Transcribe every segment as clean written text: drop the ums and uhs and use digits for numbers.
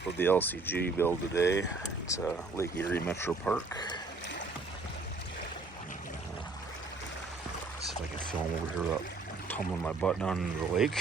up with the LCG build today. It's Lake Erie Metro Park. See if I can film over here without tumbling my butt down into the lake.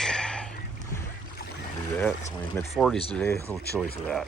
Do that. It's only mid-40s today, a little chilly for that.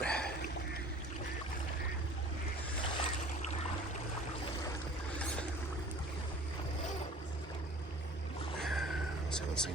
See how this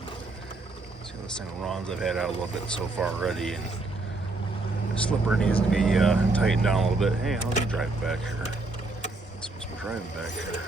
thing runs. I've had out a little bit so far already, and the slipper needs to be tightened down a little bit. Hey, how's he driving back here? I'm supposed to be driving back here.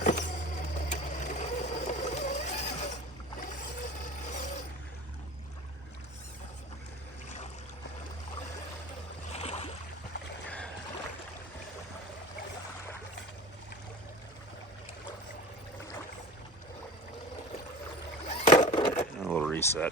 A little reset.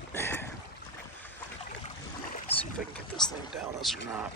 Let's see if I can get this thing down this or not.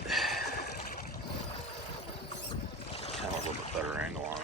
Kind of a little bit better angle on it.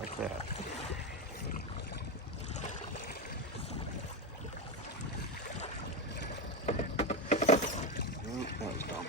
Like that. Ooh, that was dumb.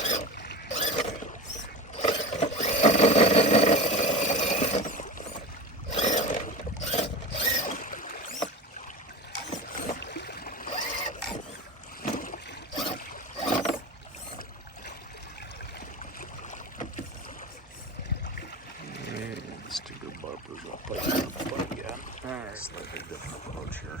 Stupid bumpers, I'll put it on the butt again. Alright, slightly different approach here.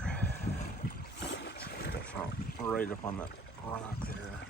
Different, right up on the rock there.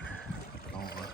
Over.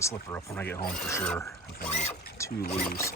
Slipper up when I get home for sure. If I'm too loose.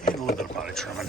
A little bit of body trimming.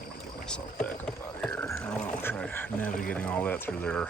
Get myself back up out of here. I don't want to try navigating all that through there.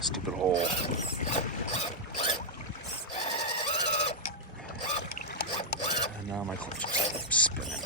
Stupid hole. And now my clutch is spinning.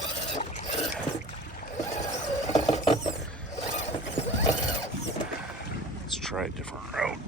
Let's try a different route.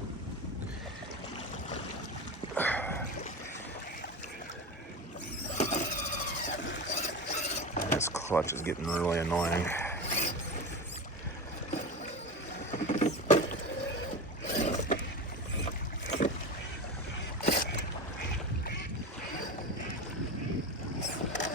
This clutch is getting really annoying.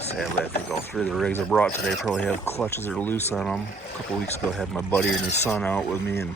Sadly, I think all three of the rigs I brought today probably have clutches that are loose on them. A couple weeks ago, I had my buddy and his son out with me, and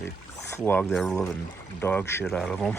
They flogged their living dog shit out of them.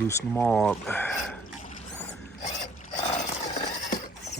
Loosen them all up.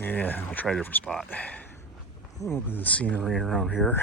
Yeah, I'll try a different spot. Look at the scenery around here.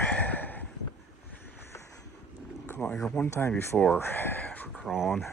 Come out here one time before for crawling.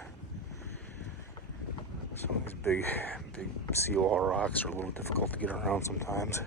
Some of these big seawall rocks are a little difficult to get around sometimes.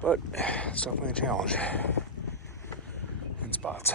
But it's definitely a challenge in spots.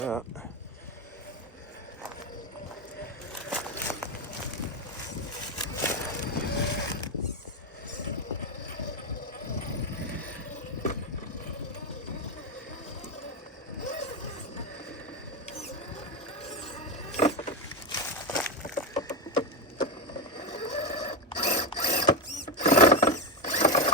That.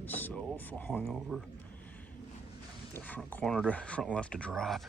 This is so falling over. The front corner to front left to drop.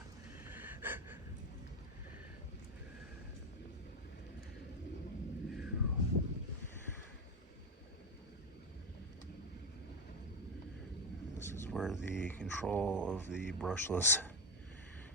This is where the control of the brushless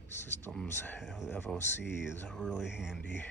systems, the FOC, is really handy.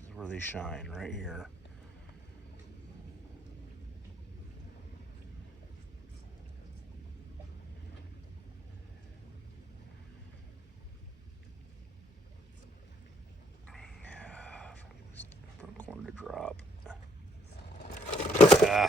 This is where they shine, right here. Corner to drop. I'm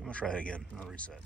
gonna try it again. I'll reset.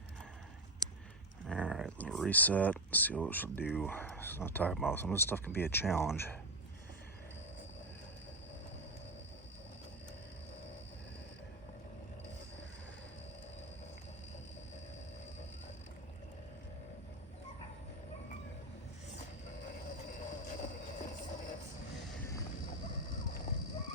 Alright, little reset. See what it should do. So I'm talking about some of this stuff can be a challenge.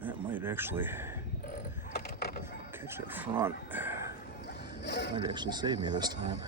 That might actually catch that front. Might actually save me this time.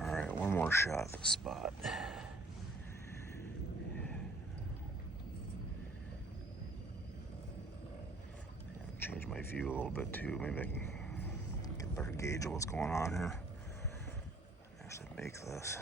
All right, one more shot at the spot. Change my view a little bit too. Maybe I can get a better gauge of what's going on here. Actually make this.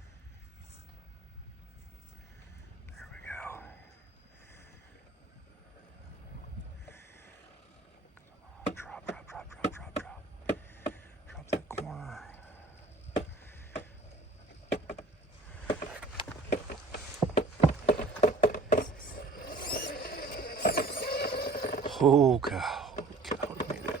Oh cow, holy cow, we made it.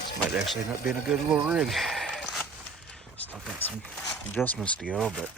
This might actually end up being a good little rig. Still got some adjustments to go, but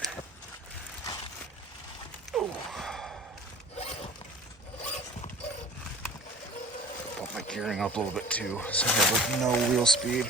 pump my gearing up a little bit too, so I have no wheel speed.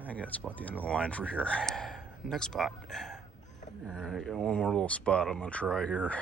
I think that's about the end of the line for here. Next spot. Alright, got one more little spot I'm gonna try here.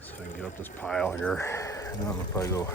So I can get up this pile here. And then I'm gonna probably go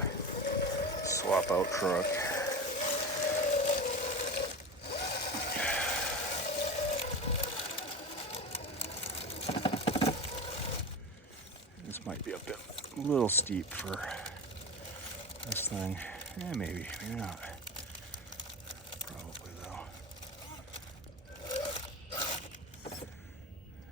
swap out truck. This might be a bit a little steep for this thing. Yeah, maybe not. Probably though.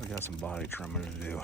We got some body trimming to do.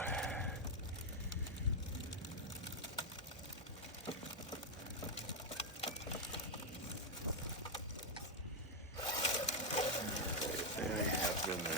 They have been there.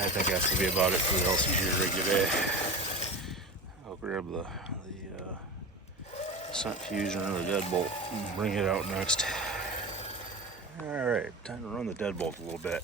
I think that's gonna be about it for the LCG rig today. I'll grab the ascent fusion or the deadbolt and bring it out next. Alright, time to run the deadbolt a little bit.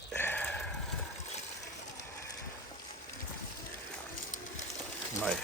My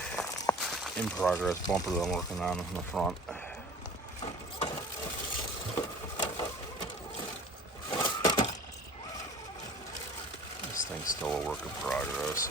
in progress bumper that I'm working on in the front. This thing's still a work in progress.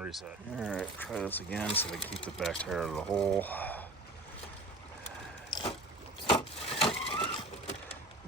Reset. Alright, try this again so we keep the back tire out of the hole.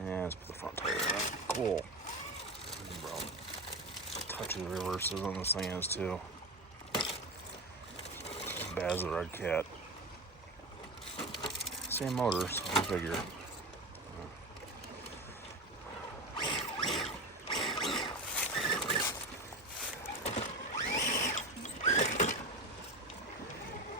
And let's put the front tire in. Cool. Touch of the reverses on this thing is too. Bad as the redcat. Same motor, so I figure.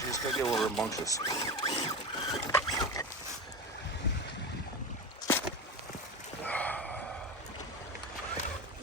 She just gotta get a little rambunctious.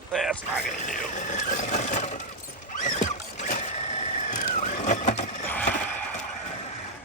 That's not gonna do.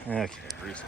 Okay, reset.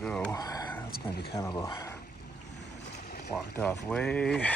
Go. That's going to be kind of a blocked off way.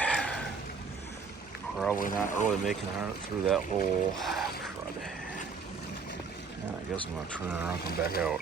Probably not really making it through that whole crud. And I guess I'm going to turn around and come back out.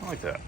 I like that.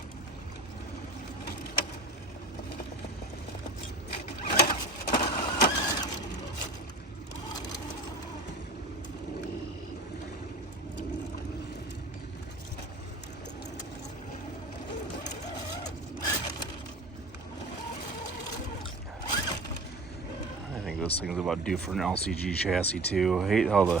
This thing's about due for an LCG chassis too. I hate how the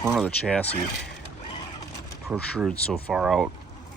front of the chassis protrudes so far out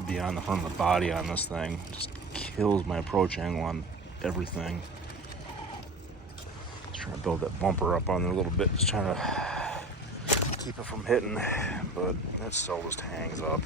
beyond the front of the body on this thing. It just kills my approach angle on everything. Just trying to build that bumper up on there a little bit, just trying to keep it from hitting, but it still just hangs up.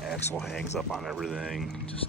The axle hangs up on everything. Just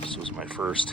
This was my first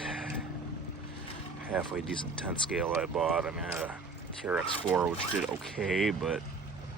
halfway decent tent scale I bought. I mean, I had a TRX4, which did okay, but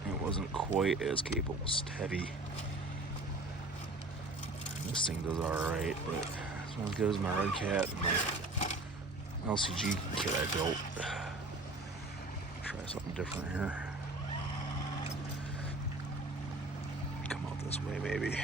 it wasn't quite as capable. It's heavy. This thing does alright, but it's not as good as my redcat and my LCG kit I built. Try something different here. Come out this way, maybe.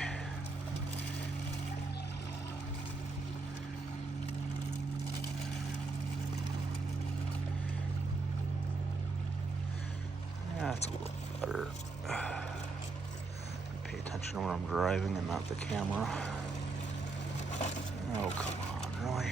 That's a little better. Pay attention to where I'm driving and not the camera. Oh, come on, really?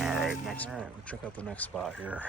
Alright, we'll check out the next spot here.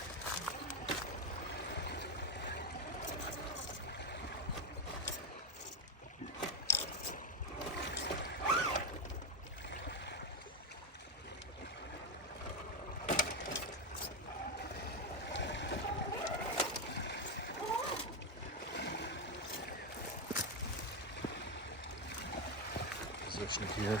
Here,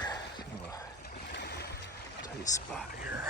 a tight spot here.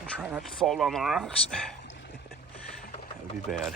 I'm trying not to fall down the rocks. That would be bad.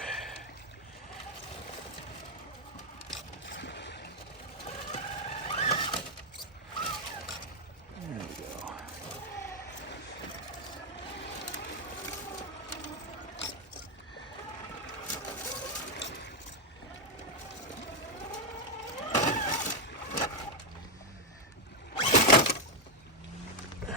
There we go.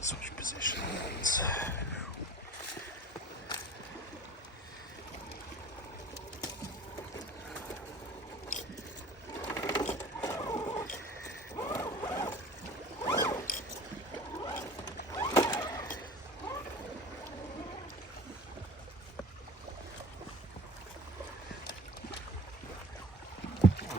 Switch positions.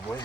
probably.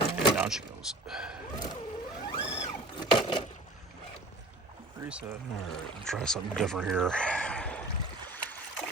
And down she goes. Reset. Alright, we'll try something different here.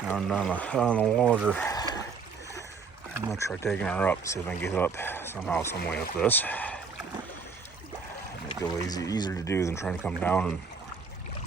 Down on the water. I'm gonna try taking her up, see if I can get up somehow, some way up this. Make it easier to do than trying to come down and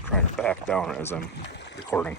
trying to back down as I'm recording.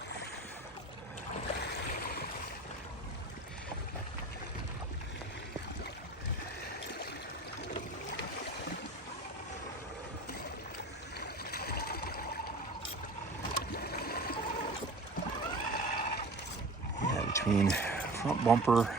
Between front bumper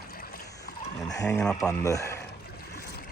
and hanging up on the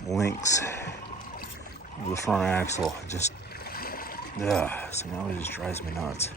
links of the front axle, just so now it just drives me nuts.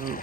Ooh.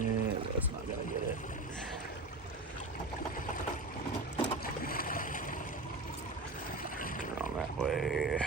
Yeah, that's not gonna get it. That way.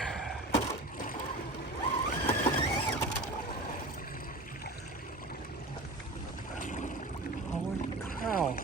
Holy cow.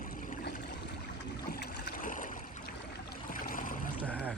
What the heck?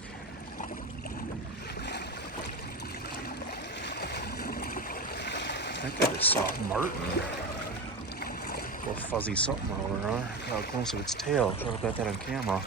I think I just saw Martin. A little fuzzy something over there. Look how close to its tail. I should have got that on camera.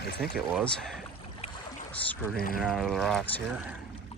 I think it was. Skirting in and out of the rocks here.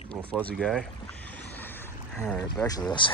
Little fuzzy guy. Alright, back to this.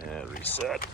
Yeah, reset.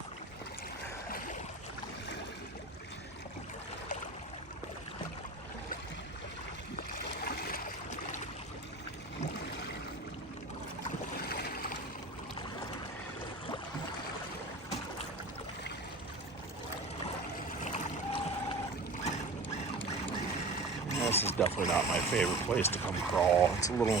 This is definitely not my favorite place to come crawl. It's a little,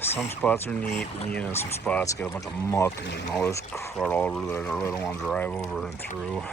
some spots are neat, and some spots got a bunch of muck and all this crud all over that I really don't want to drive over and through.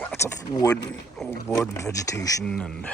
Lots of wood, old wood and vegetation. And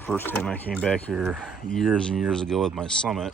first time I came back here years and years ago with my Summit,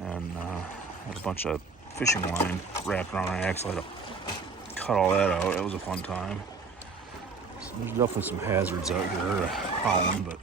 and had a bunch of fishing line wrapped around my axle. I had to cut all that out. That was a fun time. So there's definitely some hazards out here hauling, but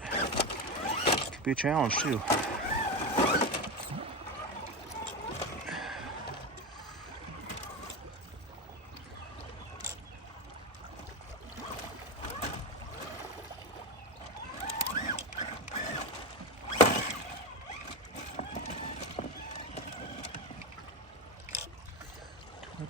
it could be a challenge too.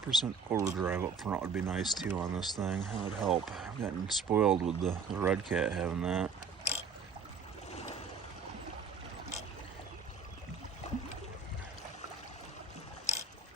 100% overdrive up front would be nice too on this thing. That would help. I've gotten spoiled with the redcat having that.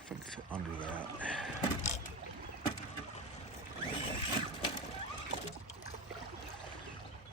If I can fit under that.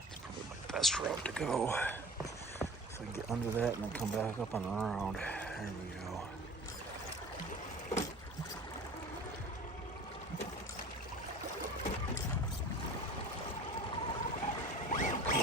It's probably my best route to go. If I can get under that and then come back up and around. There we go.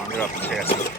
Get off the chassis.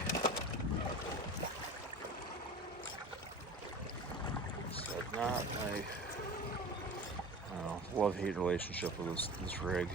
So not my love-hate relationship with this rig.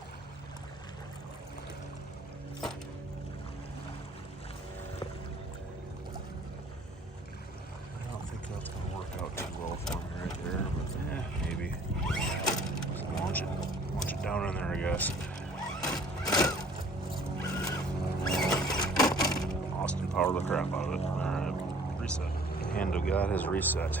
power the crap out of it. Alright, reset. The hand of God has reset.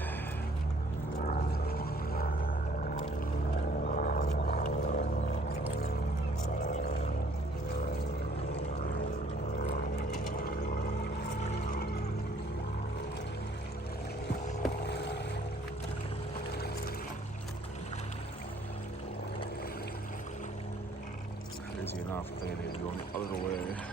Crazy enough, I think I need to go the other way.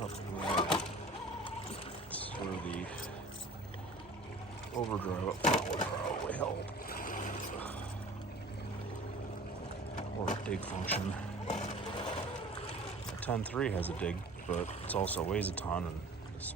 Up more. Sort of the overdrive up front would probably help. Or a dig function. The 10.3 has a dig, but it also weighs a ton and is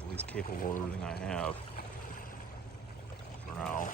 at least capable of everything I have. For now.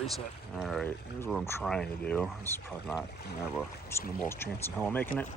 Reset. Alright, here's what I'm trying to do. This is probably not going to have a snowball's chance in hell of making it.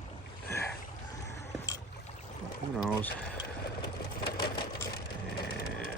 But who knows?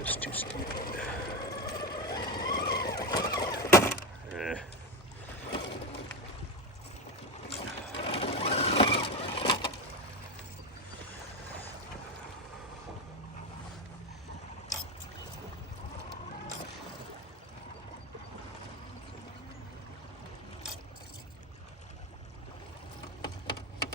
It's too steep.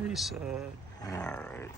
Reset. Alright.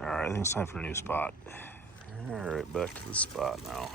Alright, I think it's time for a new spot. Alright, back to the spot now.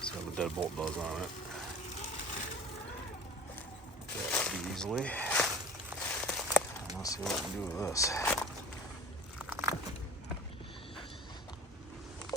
See how the deadbolt does on it. That pretty easily. Let's see what I can do with this.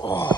Oh.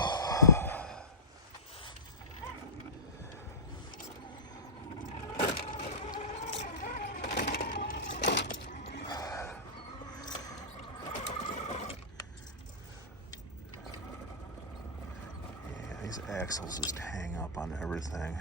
These axles just hang up on everything.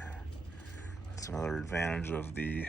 That's another advantage of the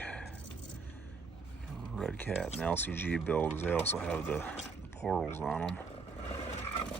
redcat and LCG build, is they also have the portals on them,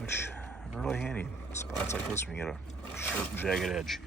which are really handy in spots like this when you get a sharp, jagged edge.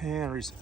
And reset.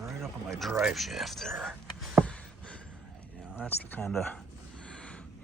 Right up on my drive shaft there. You know, that's the kind of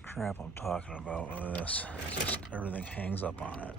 crap I'm talking about with this. Just everything hangs up on it.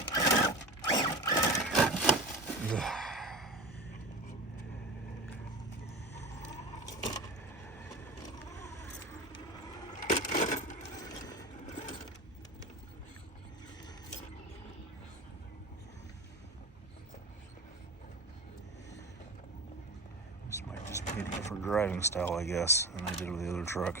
This might just be a different driving style, I guess, than I did with the other truck.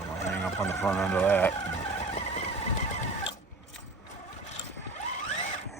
I'm gonna hang up on the front end of that.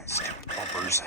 Stupid bumpers.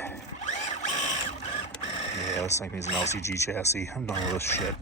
Yeah, this thing needs an LCG chassis. I'm done with this shit.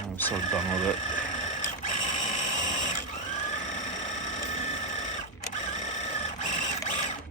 I'm so done with it.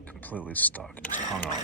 Completely stuck, just hung up.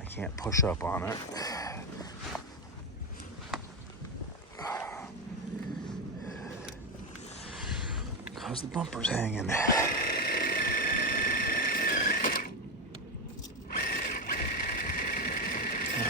I can't push up on it. Because the bumper's hanging. I'm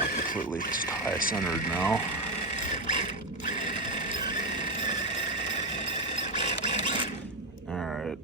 completely just high centered now. Alright.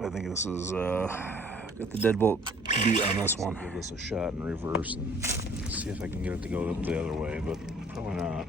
I think this is got the deadbolt beat on this one. Give this a shot in reverse and see if I can get it to go the other way, but probably not.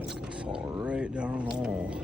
It's gonna fall right down in the hole.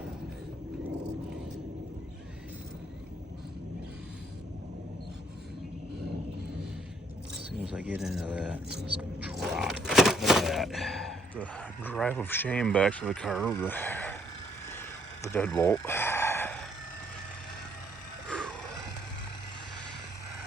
as I get into that, it's just gonna drop. Look at that. The drive of shame back to the car with the deadbolt.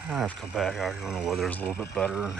I have to come back out here when the weather's a little bit better and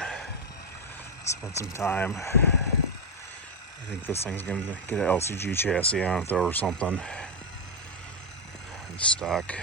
spend some time. I think this thing's gonna get an LCG chassis on it though or something. Stock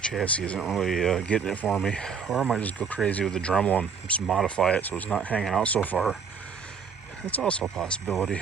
chassis isn't really getting it for me. Or I might just go crazy with the Dremel and just modify it so it's not hanging out so far. That's also a possibility.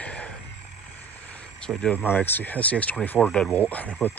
That's what I did with my SCX24 deadbolt. I put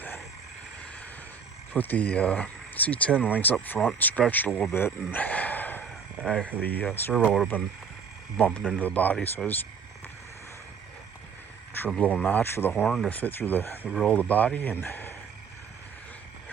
the C10 links up front, stretched a little bit, and the servo would have been bumping into the body, so I just trimmed a little notch for the horn to fit through the roll of the body and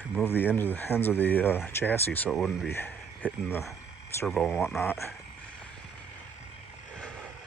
remove the ends of the chassis so it wouldn't be hitting the servo and whatnot.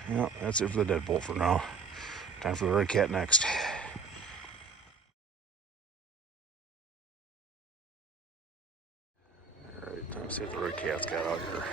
Yep, that's it for the deadbolt for now. Time for the redcat next. Alright, time to see what the redcat's got out here.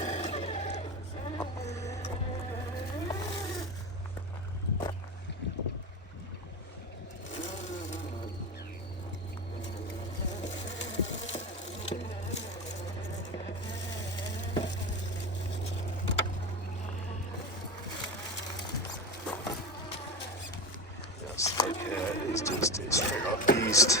Redcat is just a straight up beast.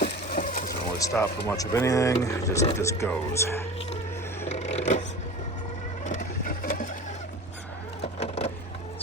Doesn't really stop for much of anything. It just goes. That's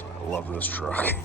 why I love this truck.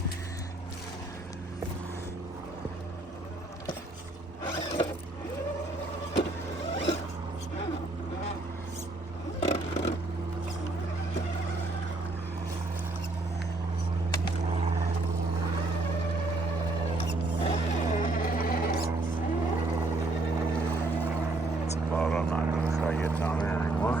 I'm not going to try to get down there anymore.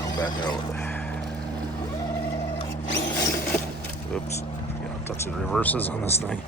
I'll back out. Oops. Yeah, I'm touching reverses on this thing.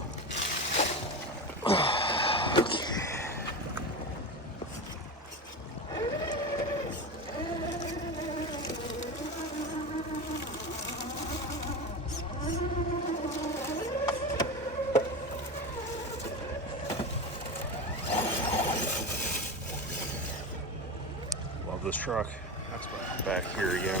This truck. That's why I'm back here again.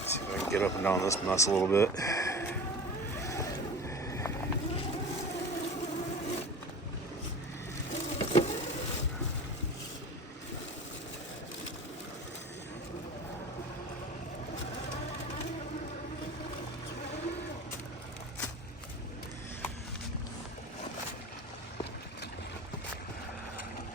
Let's see if I can get up and down this mess a little bit.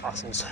Fossils.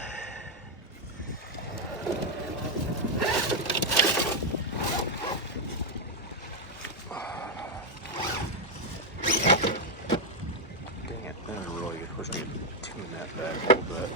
Dang it, that really pushed me to tune that back a little bit.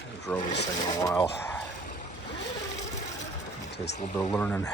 I drove this thing in a while. It takes a little bit of learning.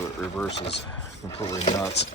The reverse is completely nuts.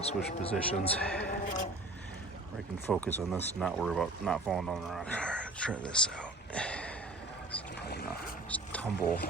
Switch positions where I can focus on this, not worry about not falling on the rock. Let's try this out. So I'm gonna just tumble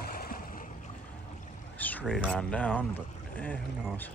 straight on down, but who knows?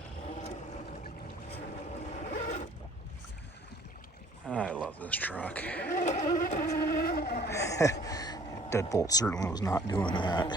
I love this truck. Deadbolt certainly was not doing that.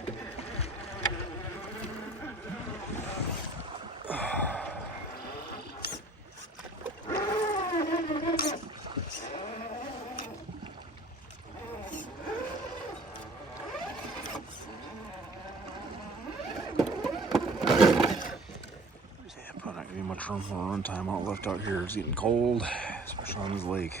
Probably not gonna be much room for run time out left out here. It's getting cold, especially on this lake.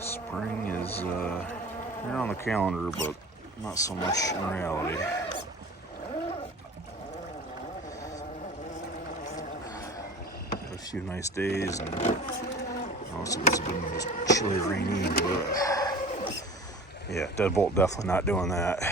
Spring is here on the calendar, but not so much in reality. Had a few nice days, and also it's been just chilly, rainy. But yeah, deadbolt definitely not doing that.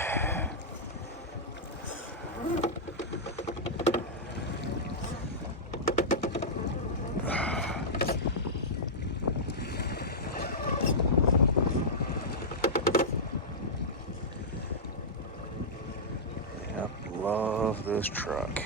Yep, love this truck.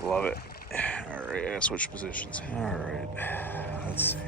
Love it. Alright, I gotta switch positions. Alright, let's see.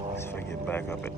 Let's see if I can get back up it.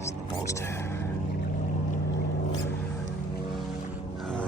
It's the most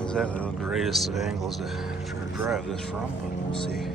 exactly the greatest angles to try to drive this from, but we'll see.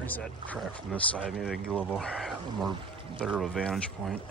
Reset. Try it from this side. Maybe I can get a little more better of a vantage point.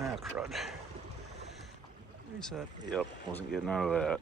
Ah, crud. Reset. Yep, wasn't getting out of that.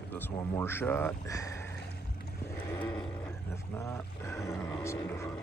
Give this one more shot. And if not, I don't know, something different.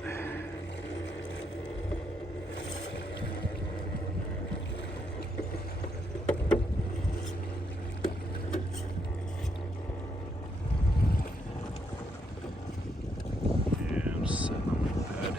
Yeah, I'm sitting on the bed.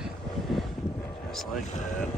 Just like that.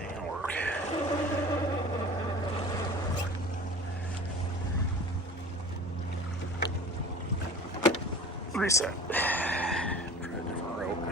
Ain't gonna work. Reset. Try a different route.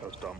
That was dumb.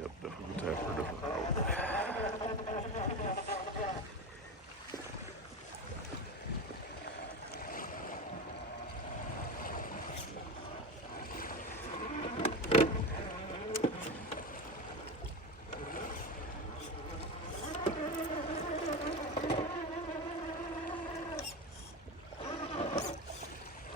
Yep, definitely time for a different route.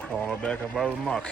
Crawling back up out of the muck.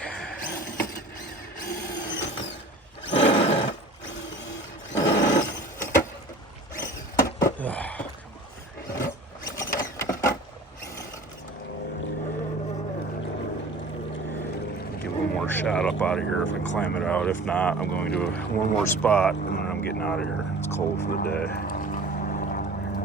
more shot up out of here if I climb it out. If not, I'm going to one more spot and then I'm getting out of here. It's cold for the day.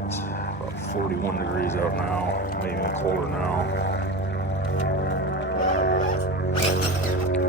It's about 41 degrees out now, maybe even colder now.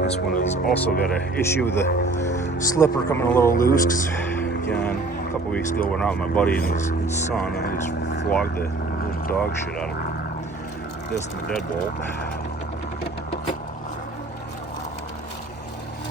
This one has also got an issue with the slipper coming a little loose. 'Cause, again, a couple weeks ago, went out with my buddy and his son, and I just flogged the little dog shit out of this and the deadbolt.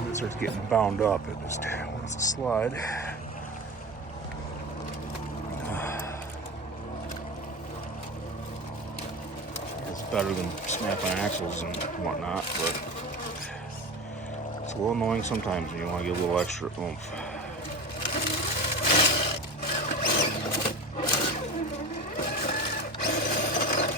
When it starts getting bound up, it just wants to slide. It's better than snapping axles and whatnot, but it's a little annoying sometimes when you want to get a little extra oomph.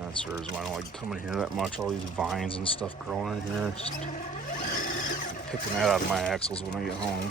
That's the reason why I don't like coming here that much. All these vines and stuff growing in here. Just picking that out of my axles when I get home.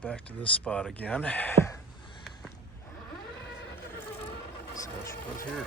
Back to this spot again. So I should put here.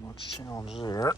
Much challenge there.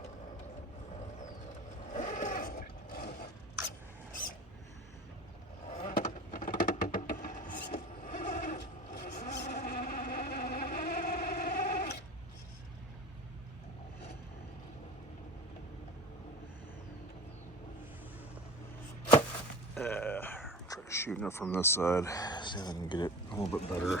Try shooting it from this side, see if I can get it a little bit better.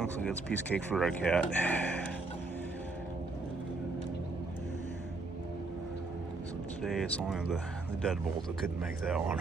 Looks like it's a piece of cake for redcat. So today it's only the deadbolt that couldn't make that one.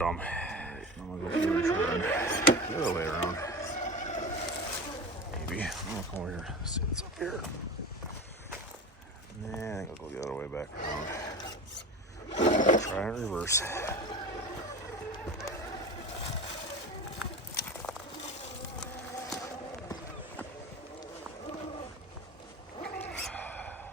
dumb. Alright, I'm gonna go through and turn the other way around. Maybe. I'm gonna come over here. See what's up here. Nah, I think I'll go the other way back around. Try and reverse.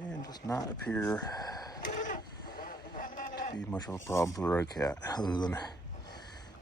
And does not appear to be much of a problem for the redcat, other than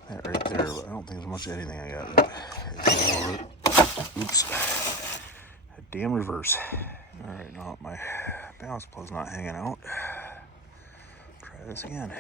that right there. But I don't think there's much of anything I got that is over. Oops. A damn reverse. Alright, now my balance plug's not hanging out. Try this again.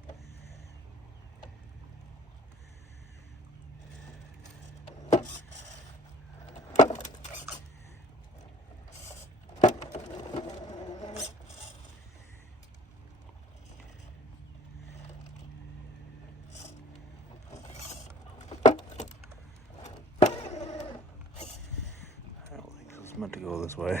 Meant to go this way.